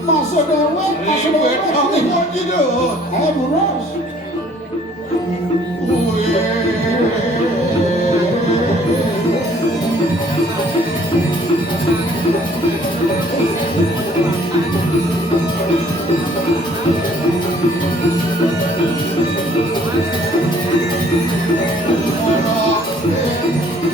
Masuk dewek, masuk dewek. Aku mau gitu. Buros.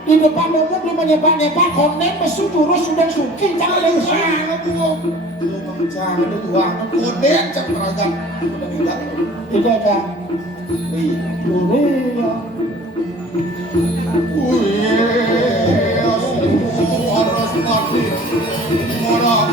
Di depan umum belum menyepak-nyepak konten mesu jurus sudah suki jangan leus. Jangan uang koden cak teragam. Tidak ada. Harus mati. Orang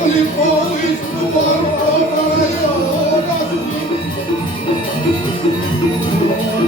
kelipois luar raya.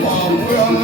Apa yang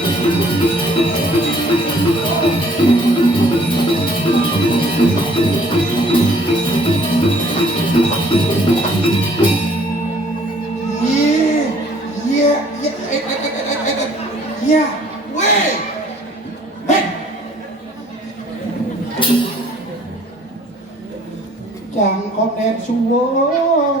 Cangkoten suwop,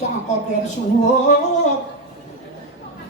cangkoten suwop,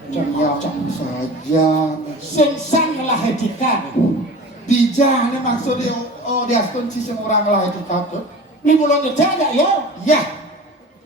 Jangan saja. sengsan lah etika. Dijana maksudnya dia kunci seorang lah itu takut. Ini bulan kerja ya? Ya,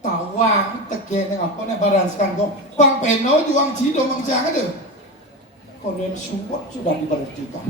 tawang tegene apa nih badan sekarang Bang Peno juang cido mangjangan deh. Koden suwop sudah diberhentikan.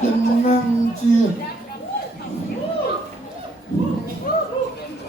Tenang sih.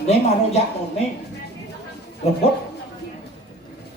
Ini marojak none rebut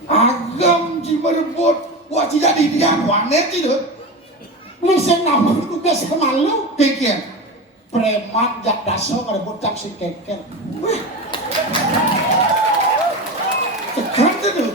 Agam ji berebut. Wah ji jadi dia wanet ji deh. lisen nama tugas kemalu Kekian. preman jak daso merebut tak si keker Tekan tuh.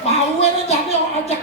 mawen jadi orang ajak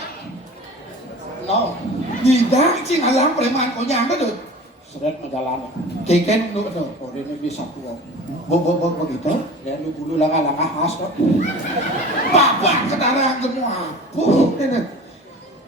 no Tidak ji ngalang preman konyang tuh. seret menjalani Keken lu tuh. oh ini bisa pulang Begitu. dan lu bulu langkah-langkah khas kok Bapak kendaraan gemuk. Puh, ini.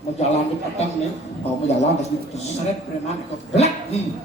menjalani petang nih Oh, menjalan pasti betul. seret preman ikut belak nih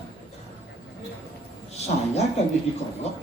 saya tadi dikeroyok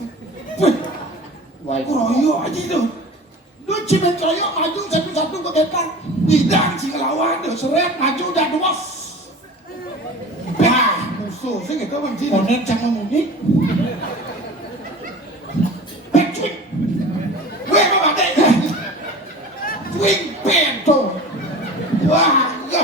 wah Keroyok aja tuh. lu cimen keroyok maju satu-satu ke depan Tidak ji ngelawan tuh. seret maju udah dua Bah, musuh sih gitu benci. konen jangan mudik pecik Weh, apa deh? Swing pen. tuh Wah, ya.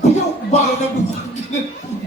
biuk bah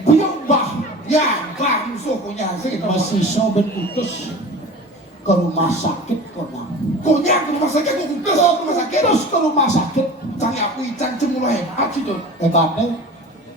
biuk bah Ya, bang musuh punya sih gitu. masih soben utus ke rumah sakit kona Konya ke rumah sakit, gue kumpul ke rumah sakit. terus ke rumah sakit Cari aku ican cemula hebat sih tuh. hebatnya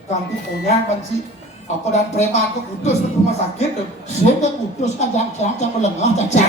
Kanti konya kan sih. Aku dan preman aku kudus ke rumah sakit tuh. saya kan utus kan jangan melengah caca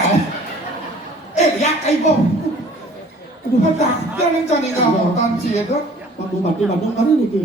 Lihat kayak gue. Ada jangan cari ngawotan sih itu. Bandung kali ini ki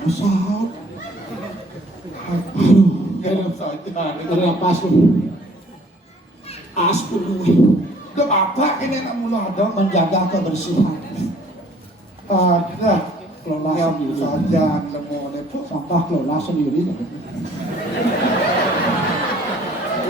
pesawat aduh dalam saja. Lepas tu. As-10. Itu apa ini nak mula ada? Menjaga kebersihan. Ada. Kelola Yang sendiri. saja lemo ni pun. Sampah kelola sendiri.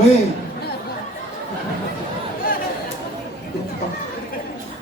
Weh.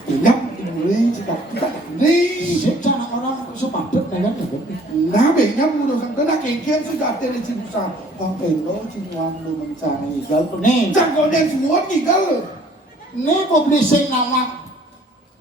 Ingat ini cakap ni. Cara orang sepadat dengan itu. Nah, ingat mula sampai nak kengkeng sudah ada di Cibusan. Bang Pendo Cibuan lu mencari gal. Nih, Jangan yang semua ni gal. nih kau beli sing nama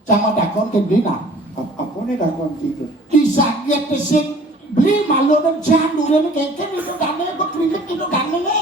sama dakon ke beli nak. Apa ni dah konti tu? Disakit sing beli malu dan jangan dulu ni kengkeng itu dana berkeringat itu dana ni.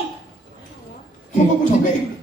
Apa pun juga ini?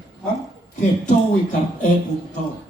Kita ikan untuk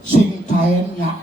sing tayangnya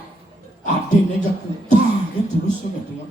adine jakuta gitu terus gitu ya.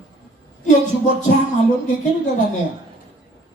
Yang sebut jangan malu kengkeng itu dana.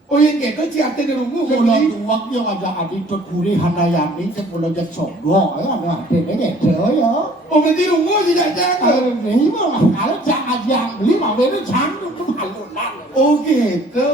Oh yang kita ciatin di rumah. Mula tuak yang aja adik tu kuri hanayani semula jak sogo ya ada adine gitu ya. Oh berarti rumah tidak jaga. Ini mah kalau jangan yang beli mau beli jangan itu halunan. Oh gitu.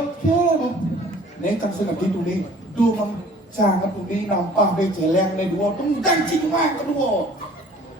Ni kan senang gitu ni. Dua jangan tu ni nampak dia celeng ni dua. Tunggang ciuman kedua.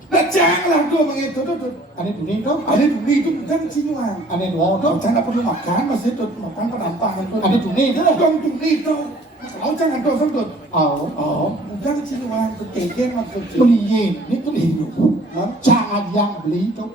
Dah janganlah dua begitu tu. Ada dunia tu, Ada tu ni tu tunggang ciuman. ada dua tu, Kau jangan perlu makan masih tu makan penampangan tu. ada dunia tu. Dong tu ni tu. Kalau jangan tu sampai. Oh, Oh, tunggang ciuman tu keken maksud. beli yen, ni tu hidup. Hah? Jangan yang beli tu.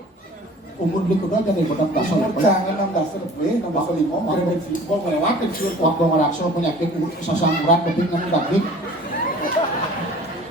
Umur beli kuda jadi bodam dasar. Jangan 16 lebih, 16 lima. Ada bensin. Kau melewat bensin. Waktu ngerakso penyakit sasamuran keping nang daging.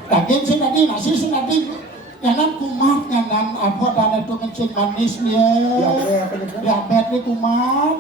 Daging sih tadi, nasi sih tadi. Nyanan kumat, nyanan apa dan itu kencing manis dia. Diabetes ni kumat.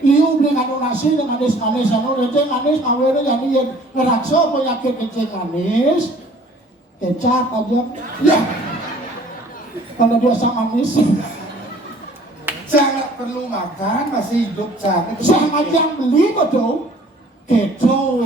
Liu beli nganu nasi dengan manis-manis, anu kencing manis, awalnya jadi yang ngerakso penyakit kencing manis. Kecap aja. Ya, Kalau biasa manis. jangan perlu makan, masih hidup jangan. Sama yang beli betul. Keco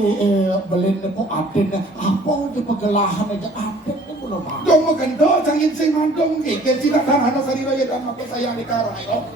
beli nepo aden apa di pegelahan aja aden ni belum ada. Dong makan do, jangan sing mandong. Keken sih tak tahan asal raya dan aku sayang di karai.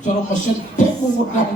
Cara mesin temu dan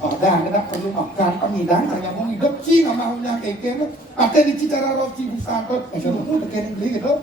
Ada, kita perlu makan pemidang, saya mau hidup sih nggak maunya keken. Ada di Cicara Roti bisa kok. Mau keken beli gitu.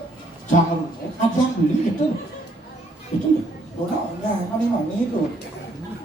jangan ada yang beli itu. Itu Orang mana itu.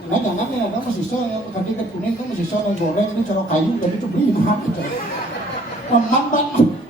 nah jangan ya ada masih so yang tadi ke kuning kan masih so yang goreng ini cara kayu jadi itu beli mahal gitu. Memang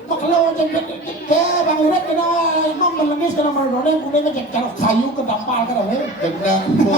kalau jadi bang Iret kena emang melengis kena margoreng kuning kan cara kayu ke tampal kan ada. Benar, bo.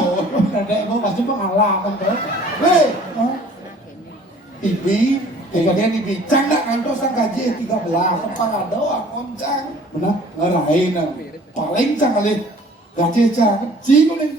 Ada itu pasti mengalah kan tuh. Hei, Ibi, kejadian Ibi, cang nak kantor sang gaji 13, tempat ada doang, koncang. Benar? Ngerahin, paling cang kali, gaji cang, cium nih.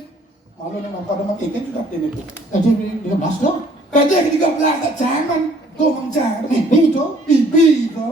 Malu nih, pada mak ikan juga ini tuh. Gaji 13 tuh. Gaji 13, tak jangan, tuh mang cang. Bibi itu. Ibi itu,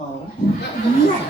Oh. iya.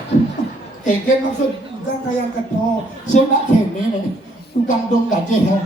Keken maksud, bukan kayak keto. Saya nak kene nih. Tukang dong gaji ya.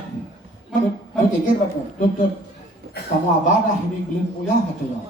Mana keken apa? Dokter, kamu abah dah ini gelinmu ya katanya.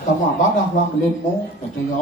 Kamu abah dah uang gelinmu katanya.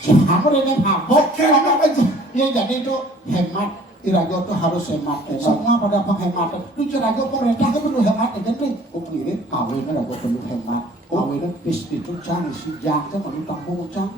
Siapa dengan apa? Sekarang apa aja? Ya jadi itu hemat. Irago itu harus hemat. Semua pada penghematan. Itu Irago pemerintah kan perlu hemat kan nih. Oh kelirin, kawin Irago perlu hemat. Kawin itu itu cang isi jang kan perlu tampung cang.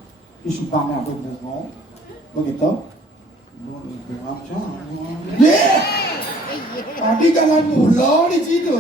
Di Subangnya ada bunga. Begitu. Boleh bunga cang. Yeah! Tadi jalan mula di situ.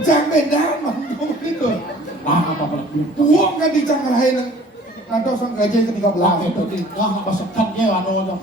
Cang benar mandung itu. Nah apa boleh Buang kan di cang lain. Nanti sang gaji ke-13. itu di ah masakan dia anu anu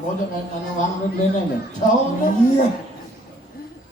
anu orang lain aja. Tahu Iya.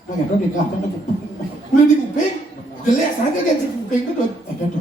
nah itu nikah kan itu. Boleh di kuping. Jelas saja kan si kuping itu. Itu.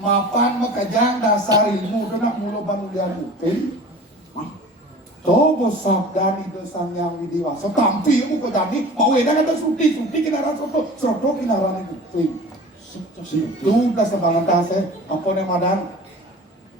Mapan makajang dasar ilmu itu nak mulu banulian kuping. Tobo sabda itu sang yang widiwasa. Tampi mu kejadi. Mau enak ada suti kinaran soto kinaran kuping. Itu dah sebangan dasar. Apa nih madan?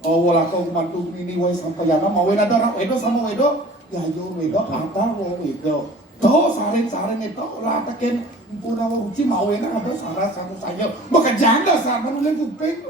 Oh, wala kau mantu ini woi sampai yana mau ada orang wedo sama wedo. Ya yo wedo antar wo wedo. Tuh saring itu lah taken puna uci mau enak ada salah satu saja. Bukan janda sah menulen kuping.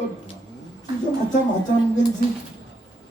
Juga macam-macam mungkin sih.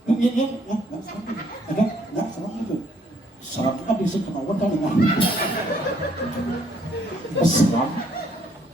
Iya, ada Nggak sama itu. syarat kan bisa kemauan kan enggak. Seram.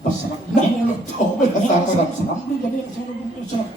Seram. Nak mulut tahu bela Seram. Seram dia jadi seram.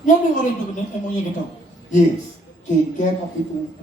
Yang ni orang itu emonya kita. Yes. Keke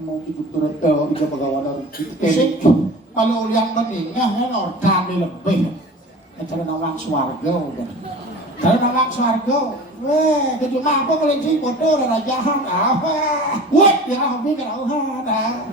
mau itu turun tahu kita bagawana itu Sing kene. kalau yang meninggal kan organ lebih. Cara nawang swarga udah. Cara nawang swarga. Weh, keju apa kalau sih bodoh rajahan apa? Wah, ya hobi kalau ada.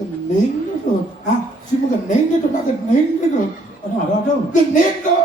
Gening tu. Ah, si gening tu nak gening tu. Ada. Gening tu.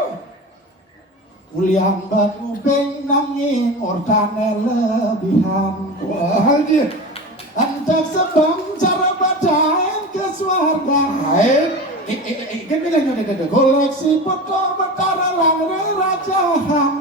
Ulian berubeng nanging organe lebihan. Wah, dia. Antek sebang cara badan ke swarga. Kan bilang ada. Koleksi foto betara langre rajahan.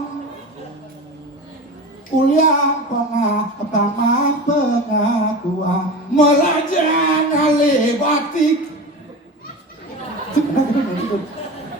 Ulian paman pengakuan. Melajang ale batik.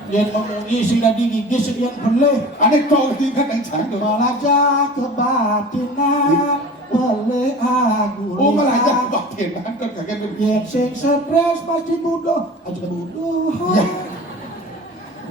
Yang memuji sila digigis yang boleh. Ada kau di kan yang cantik. Melajak kebatinan boleh aku Oh, melajang lihat. batin. Kan kakek Yang sing stres pasti bodoh. Aja bodoh. Ya.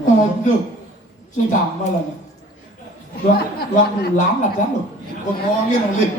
Aduh, sing tambah lah. Dua ulang lah kan lo. Ngomongin oleh.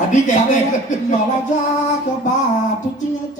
Adik kene. Melajak kebatinan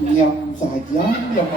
Nyam saja yang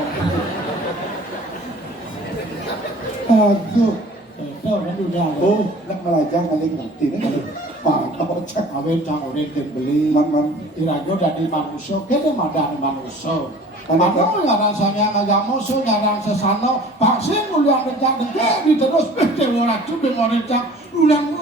aduh. Itu kan dunia. Oh, nak melajang ale batin ni. Pak, apa cak Awet cang orang beli. man. Irago dari manusia, kita madang manusia. Mano yang rasanya ngajak musuh, nyarang sesano, vaksin uliang rencang di terus bete orang tu dengan rencang uliang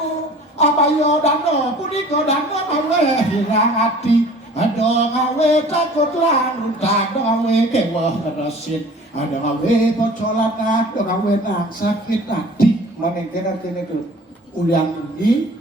apa yo dano, puniko dano mawe hilang hati. Ada ngawe takut lan, ada ngawe kewah keresin, ada ngawe bocolan, ada ngawe nang sakit hati. Man kene tu. Uliang ini,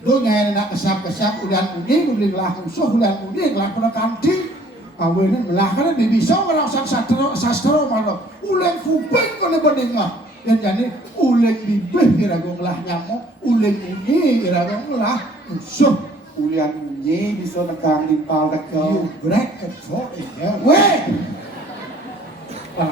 do nyai nak kesap uliang ini, uliang lah musuh, uliang ini lah pernah kanti. Awalnya melah karena dia bisa orang sastra malah ulang kuping kau ni berdengah dan jadi ulang bibir kira kau melah nyamuk ulang ini kira kau melah musuh Ulian nye bisa nekang limpal dak you kau. break it for it ya Weh.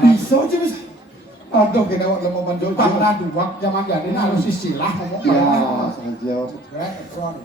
Bisa je bisa. Aduh kena awak lemah mandul. pernah dua zaman jadi harus istilah ngomong Ya, pernah saja. break it for it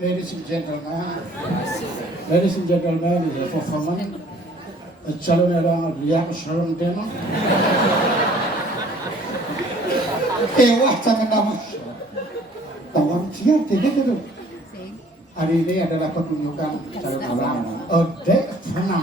Ladies and gentlemen, is a performance. Calon orang dia Sharon Demo. Wah jangan nama. Tawang siap tidak tu. Hari ini adalah pertunjukan calon orang. Dek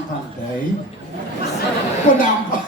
pandai. Penampak.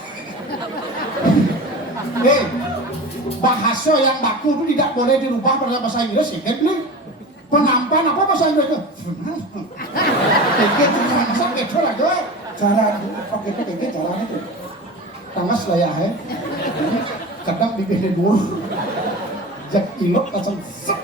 Bahasa yang baku itu tidak boleh dirubah pada bahasa Inggris, ingat nih? Penampan apa bahasa Inggris itu? Ingat masa itu lah gue. Cara pakai cara itu. Tangas lah ya, kadang bibirnya dulu. Jak ilok asal sep.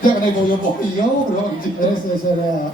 Jangan ada boyo-boyo bro. This is a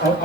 and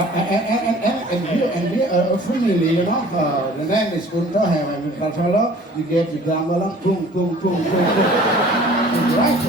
we family, you know, the name is Kunto, and Katolo, you get the gamelan, boom, boom, boom, boom, boom. Right?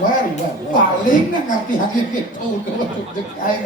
Very well. Paling nak ngerti hati itu tu ai.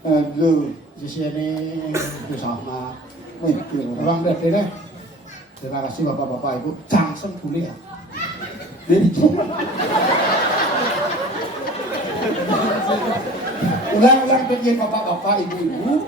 Aduh. Di sini bersama Mikir. Bang Dede deh. Terima kasih Bapak-Bapak Ibu. Cangsem kuliah. Jadi ulang-ulang pengen bapak-bapak ibu-ibu.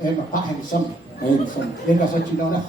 Bapak handsome. Handsome. Dia bahasa Cina dah.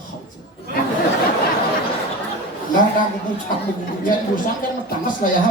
Nah itu cakap Yang busang kan tangas lah ya.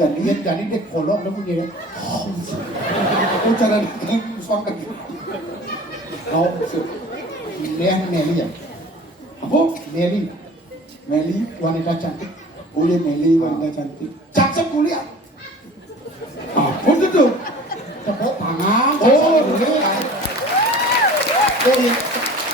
Dan Dia jadi dia kolong dia punya. aku cara suami Oh, dia Meli ya. apa? Meli, Meli, wanita cantik. boleh Meli wanita cantik. Cangsem kuliah. Apa itu? Tepuk tangan. Oh, cangsem kuliah. oh iya.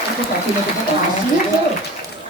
Aku tak tahu itu Asli tuh.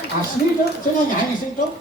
Asli tuh. Saya nyanyi sih tuh.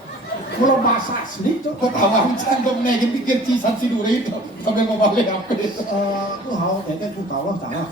Kalau bahasa asli itu Ketawa can kok menaikin pikir cisan si duri itu sampai mau balik apa itu. 不好，得跟不搞了，咋样？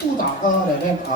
不打个得跟1,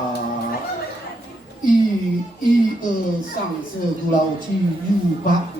2, 3, 4, 5, 6, 7, 8.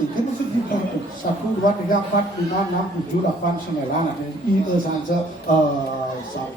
Itu mesti kita 1, 2, 3, 4, 5, 6, 7, 8, 9. 1, 2, 3, 4, 3,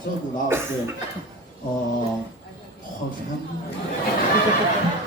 4, 5, 6, 好像，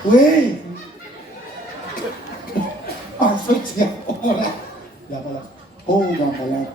喂， Maksud siapa lah? 两个了。 Oh, gak boleh.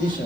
这是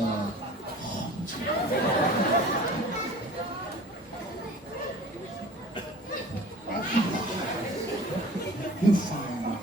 You fine.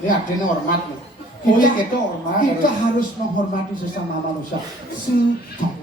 Lihat ini hormat nih. Oh ya kita hormat. Kita harus menghormati sesama manusia. Setong.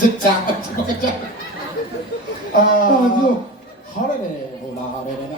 Jejak, coba kejak. 하늘에 올라가려면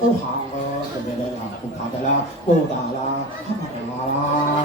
오한 거 그러면 부파달라 오달라 하마달라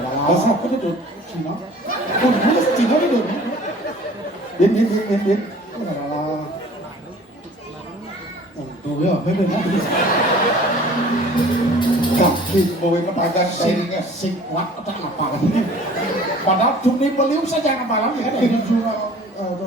Bahasa apa itu? Cina? Oh, bahasa Cina itu. Bin. 오달라 또야 회변이 Kaki bawa kepagan saya. sing kuat tak apa padahal dunia beliau saja yang apalan ya kan jujur itu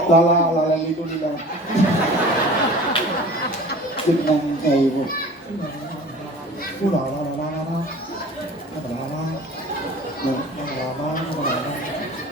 Lala itu dia. Jenang ibu.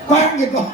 Bang gitu.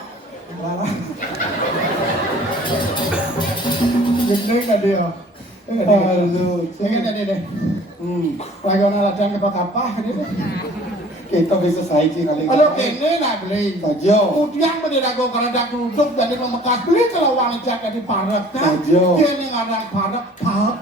Gini nggak dia? Aduh, Ini deh deh. Lagi orang ladang ke apa ini? kita bisa saiki kali. Kalau kene nak beli. Tajo. Kemudian berdiri kalau dak duduk dari pemekas beli kalau wangi jaga di parak kan? Tajo. Kene ngadang parak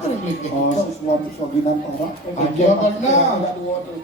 beli. Oh, sesuatu ginan orang. Aja benar.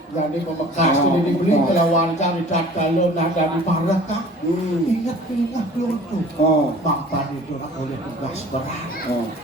Jadi pemekas ini dibeli kalau wangi cari kalau nada di parak kan? Ingat dulu tuh. Oh. Bang Pan itu nak boleh tugas berat.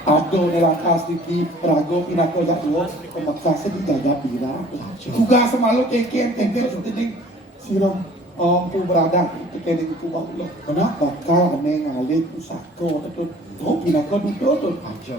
Ado nelakas di Prago pinako jatuh pemakasnya dijaga bina. Tugas semalu keken setening sirom pu berada itu kene itu bahulah. Kenapa? Bakal ane ngalih usako itu. Oh pinako duduk tuh.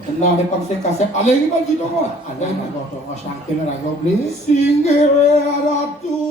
Tenang deh paksa kasep. Ale ini bagi dong lah. Ada yang mau dong sangkin rago beli. Singgere ratu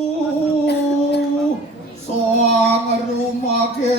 soang rumah ke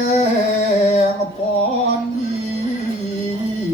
ngeponi.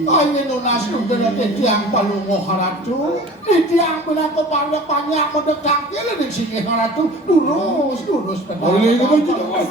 Ini nunas udah tiang palungo haratu, tiang menako banyak banyak mendekat dia di sini haratu lurus Ale ini bagi dong mas.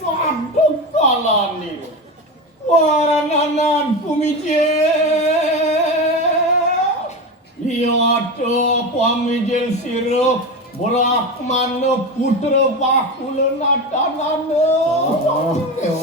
Saduk kalani warananan pumijel iato pamijel siro borak mano putra bakul natanano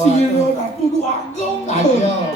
Siro ratu dua agong. aja.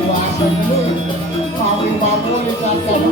Puasa dulu, mau dikatakan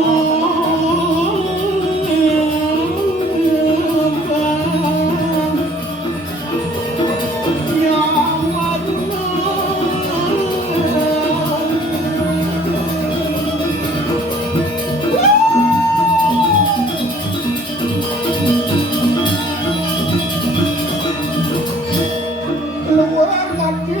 luar kaki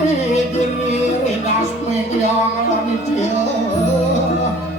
diri dasme yang alami dia.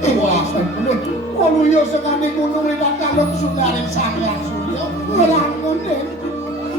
Puasa dulu, walau yo sekali gunung dan kalau sudarin sayang surya, melangun deh.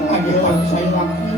Lagi tak saya lagi.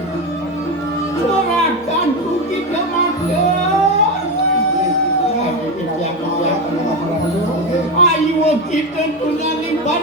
Surakan kita makan ayo kita tunani bar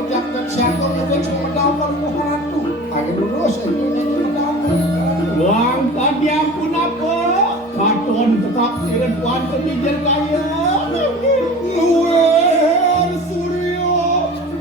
ucap dan siapa yang cuma dapat muharatu. Ayo lurus ini dapat. Langkah dia pun apa? Katon tetap siretuan kebijak kaya. Luar Suryo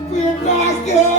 Pinakya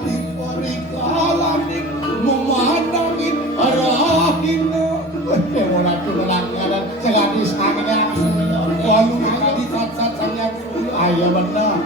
di perikalan memandangin arahin Muharatu melanggaran segadis angin walu tadi saat-saat saya Ayo benar.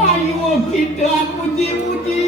Ayo kita puji-puji.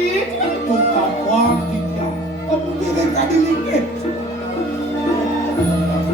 tukar kita kamu kira kadi likit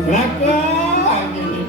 Raka,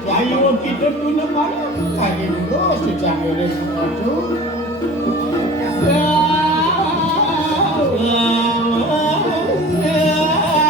ayo kita tuna mana? Ayo lurus sejak ini muharatu.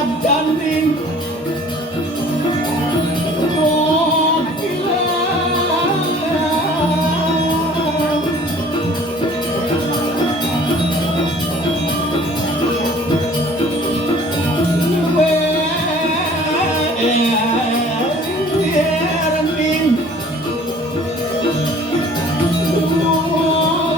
Abdaning. Oh, gila.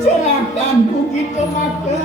Serahkan begitu maka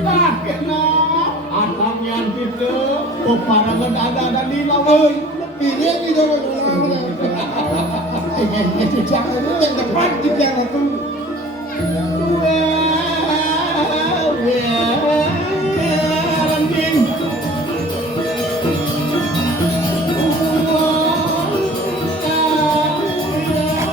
nak kena atang yang kita peparangan ada di lawan ini kita yang depan kita itu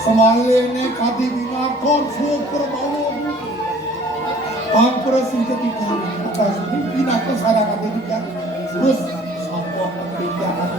Semalene kadi binakon super bau. Pangpres itu tiga atas ini binakon sada kadi tiga. Terus satu tiga kadi.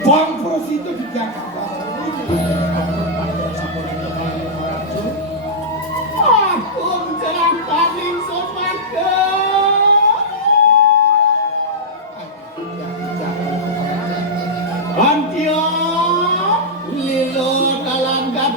Pangpres itu tiga kadi.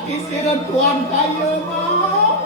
laki siren tuan kaya mah.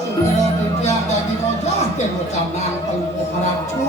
Supaya tidak jadi wajah dan ucapan peluk harapku.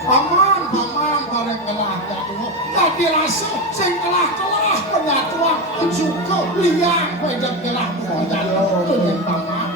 Paman bareng kelah jatuh. Tapi rasa sing kelah penyatuan juga liang pada kelah jatuh. Dengan paman.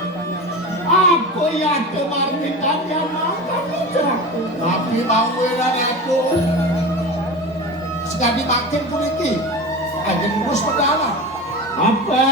Aku ya kemarin dia makan cerahku. Tapi baweran aku sekali makin kuliti. Ayo lurus pedalang. Apa?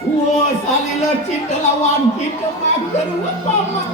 Wah, salila cinta lawan kita makan paman.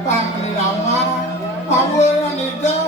Pangli rawan, baweran itu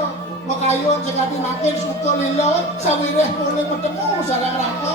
makayun sekali makin suka lilo sawireh boleh bertemu sarang rako.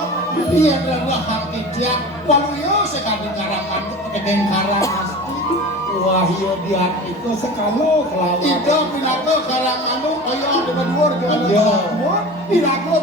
Dia adalah hak dia. Waluyo sekali karang manuk dengan karang pasti. Wah iya dia itu sekalo kelawan. Itu pinako karang manuk ayo dengan luar dengan luar. Pinako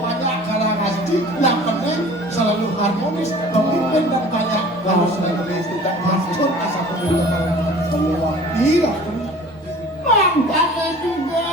banyak karang pasti. Yang penting selalu harmonis, pemimpin dan banyak. Kalau sudah tidak masuk asal pemimpin karang semua. Iya. Mangkane juga.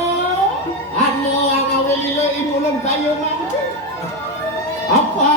Anu angawelile ibulan kayu nanti. Apa?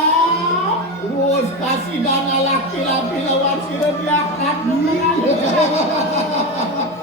Wos kasih dana laki-laki lawan sirah diakat.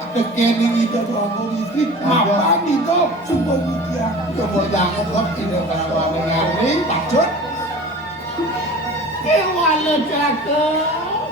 Kekening itu tuh aku istri. Apa itu? Sumpah mikir. Coba jangan kok tidak kawan ngari, pacut. Kewala jaka.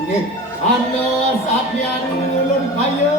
Ini. Anu sapian ulun kayu.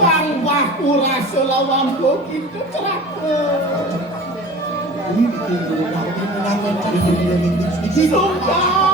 Bang baku rasa lawan kok itu celaka. Ini bikin dulu. Ini menangkan sedikit. Sumpah.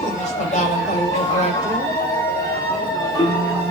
Tulus pedalang kalau itu.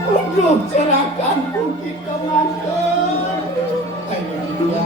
Untuk cerahkan kita makan. Ayo dia.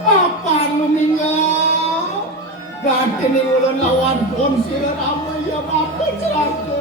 Apa meninggal? Ganti ni ulun lawan pon sirah ramai ya bapa celaka.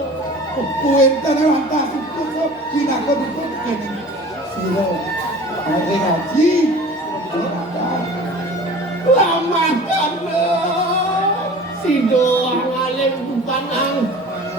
Kuenta na lang ta suko ko pinako dito kening siro. Ada ngaji. Lamakan si doang alim bukan ang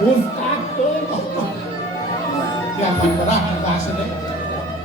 ustaz Jangan berat kita sini.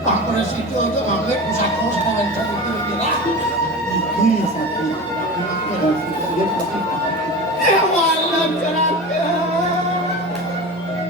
Pak Presiden itu ngambil pusat kos dengan cerita. Ini sakit. Dia pasti Wala ceraka.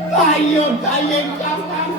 Kayo kayeng kapan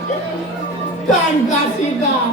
dan kasih dah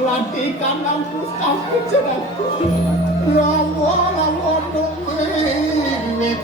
latihan ang ustaz ceraka. Lawan dong,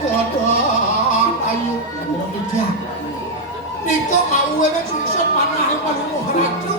kodok ayu. Dia. Niko mau ada susah mana hari paling muharatu.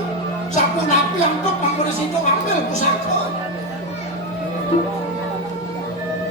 Sapu napi yang tuh Pak Presiden ngambil pusaka.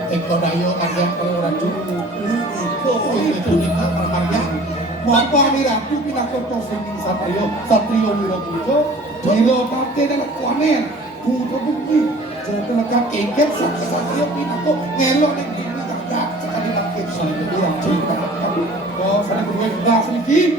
Eko dayo kalian kalau raju. Itu kita permarga. Bapak ni ratu pinako to sini satrio satrio wiro pujo. Wiro tate dalam kuaner. Pujo bukti. Jadi lekap kengket satrio pinako ngelok nih gini tak sekali lagi saya bilang cerita. Oh saya berdua juga sedikit.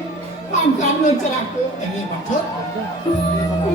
Mangkana celaka. Ini maksud.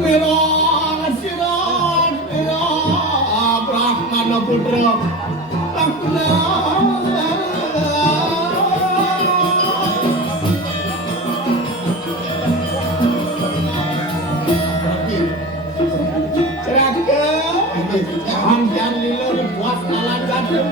Mira sirat mira Brahmana putra. Celaka. Hamdan lilo buat nalan gadem.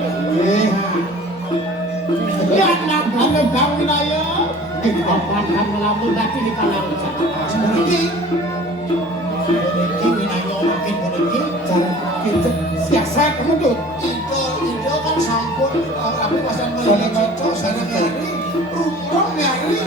Lihat nak kalau kami naya. Bapak kan melamun tadi di kalang Sebenarnya Winayo makin boneki Cara kita siasat kamu tuh. itu kan sampun apa pasan melihat itu sarang nyari rumah nyari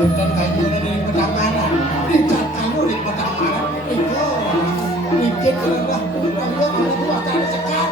dan kayu dari Petambaran Richard kamu di Petambaran itu bikin rendah Winayo kalau akan sekar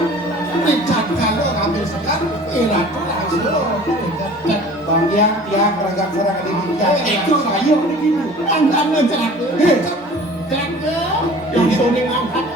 Richard kalau ambil sekar itu langsung Bang yang ragam sarang di dunia. Itu saya begini. Angkatnya celaka. Celaka. Yang soning angkat.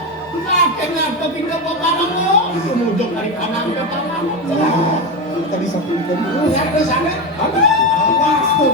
Kenapa tidak berbarang lo? Menuju dari kanan ke kanan. Tadi satu ikan. Sana sana. Awas tuh.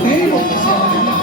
Nih, mau kesana.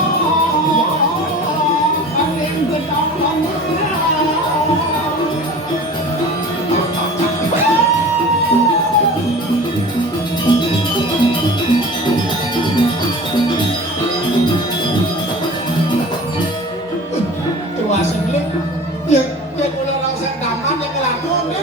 Ya,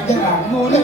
jarang mau deh.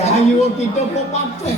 Ayo kita pemakai.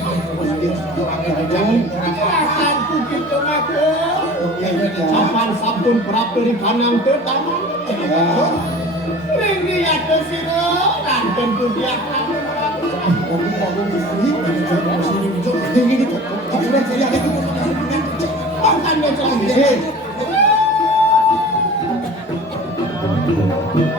Rasaku kita makan. Kapan sabun peraperi kanang tertanam. Ringgi ada siro, ranten kudiak kamu. Makan deh.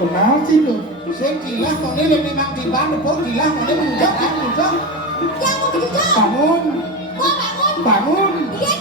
Kenal sih lu. Sen kilah kau ni lebih memang di bawah, kau kilah kau ni menunjuk kan menunjuk. Yang mau menunjuk? Bangun, Gua bangun. bangun. Iya,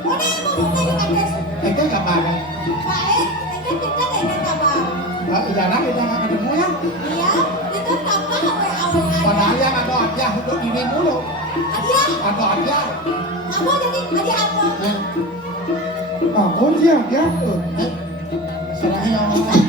udah mau mulai kita tes. Itu kabar. Baik, kita ini kabar. Jarang kita nggak ketemu ya. Iya, itu tanpa awal-awal Padahal aja. yang ada aja untuk diri mulu. Hadiah, Ada aja. kamu jadi hadiah apa? Bangun siang ya. Serahnya orang.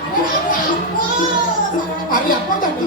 Ada hadiah apa? Salah. Hari apa tadi?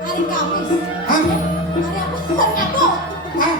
Hari Kamis. Hah? Hari apa? Hari Rabu. Hah?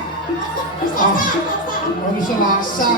Selasa, Selasa. Hari Selasa.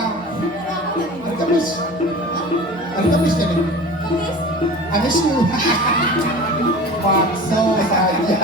Hari apa tadi? Hari Kamis. Hari Kamis jadi. Kamis. Kamis lu. Pakso saja.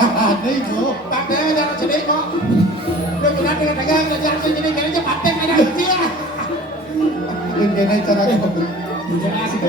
Nih bu. Tapi jangan sedih kok. Dia bilang dengan dagang, jangan sedih kayaknya paten ada dia. Gimana caranya? Jelas ke.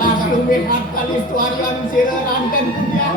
Langsung lihat kali tuarian sira ranten kudiak.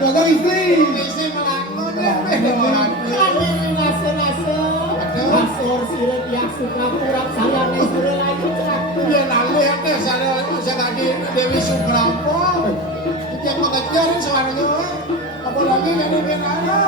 Gagal istri. Isi melakon Kali rasa-rasa. Rasor sira tiap suka kurang sayang nih sira lagi cerak. Dia lalu ya teh saya Dewi Subramo. Yang mengejarin soalnya. Apalagi yang di Benara.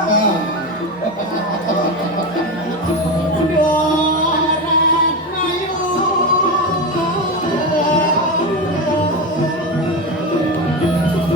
Dorat Mayu.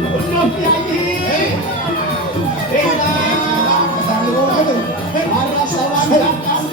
Udah kiai. Para sawandakan.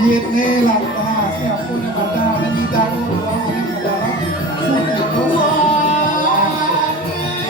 Diet nelang bahasnya pun ada di dalam ruangan adalah suku.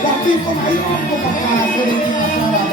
Tapi pengayuan pemakai sering masalah.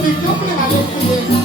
Hidup yang ada punya.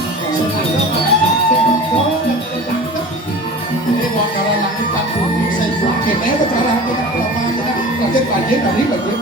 Ini bakalan langit tak bisa dipakai. Kita bicara dengan kelemahannya, bagian dari bagian.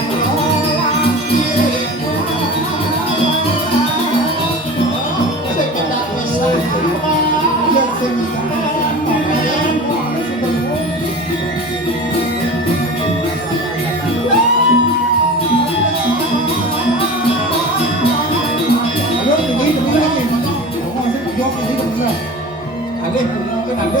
deh, mungkin ada.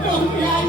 Duh Kyai.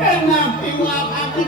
Enak iwak aku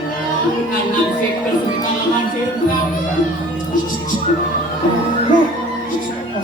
anak situs mitalaman sirka.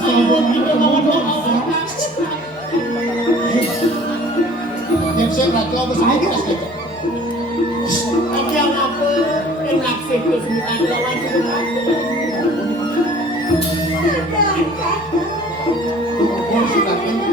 Ayo kita bawa doa. Yang saya raja apa sih kita sih? Yang apa? Enak situs mitalaman sirka. Bol sudah tinggi.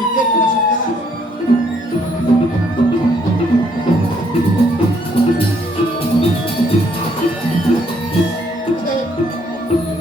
Ikut masukkan.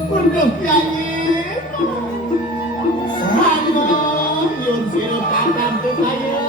Untuk Kyai. Sama yun sila tatang tu kaya.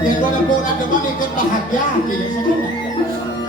Yang gua nak ada mana ikut bahagia kini semua.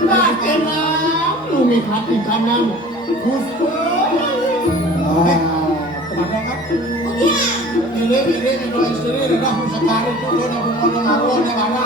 Tak enak lumit hati kanan. Gusto. Kemana kan? Udia. Ini itu istri dah sekarang tu dia nak ngomong ngomong yang mana?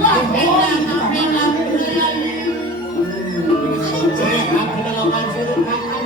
Tak enak Kyai. Saya aku dalam hasil kanan.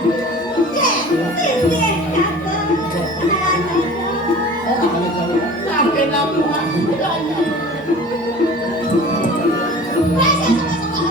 Orang kali kali. Tak enak Kyai.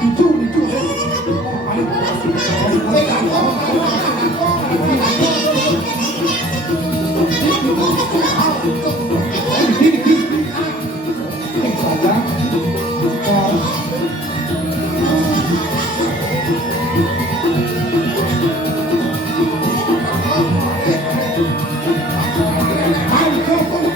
Itu.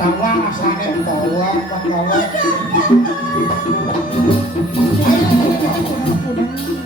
Tawa asalnya tawa.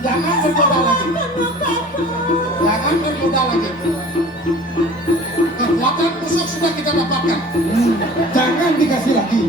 Jangan bergoda lagi. Jangan bergoda lagi. Kekuatan musuh sudah kita dapatkan. Jangan dikasih lagi.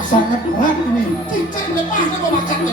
Sangat berat ini. Cincin lepas dia mau makan ini.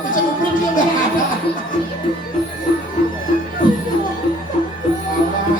Kita mau beri dia berada.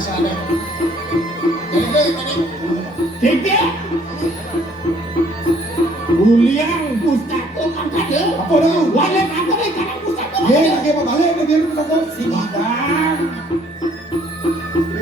Asalnya. Jadi. Tiga. Uliang pustaka angkada. Apa dah? Walau aku ni kadang pustaka. Dia lagi mau balik dia kata sidang.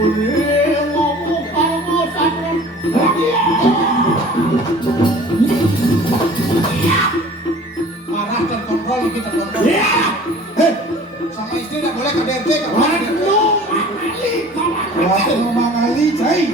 Uliang ngomong kalau satu lagi. Marah terkontrol kita kontrol. Ya. Sama istri tak boleh KDRT kan? Waktu mengali cai.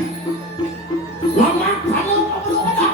Lama kalau kamu ada.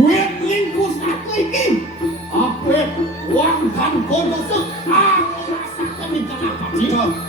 Wet lingkus aku ini. Apa uang kan kondusuk. Aku rasakan di tengah kaki.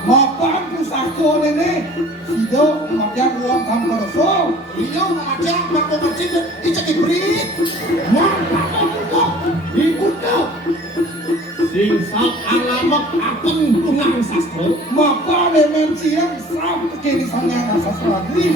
Mapan pusako nene. Sido macam uang kam koroso. Iya, macam macam itu diberi. Yang kamu dibuka. Singsal alamak akan tunang sastra. Mapa dengan siang sam kini sangnya rasa lagi.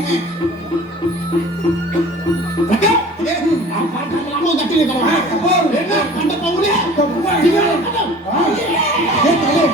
Betul? Apa kamu lama tadi ni kalau? Kabur. Enak, anda kau lihat. Kabur. Tinggal kadang. Dia balik.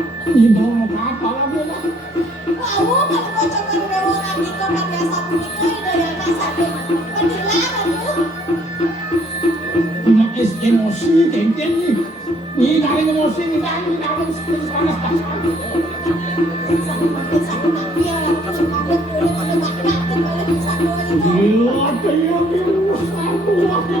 Gila, kayak gini, satu waktu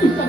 kita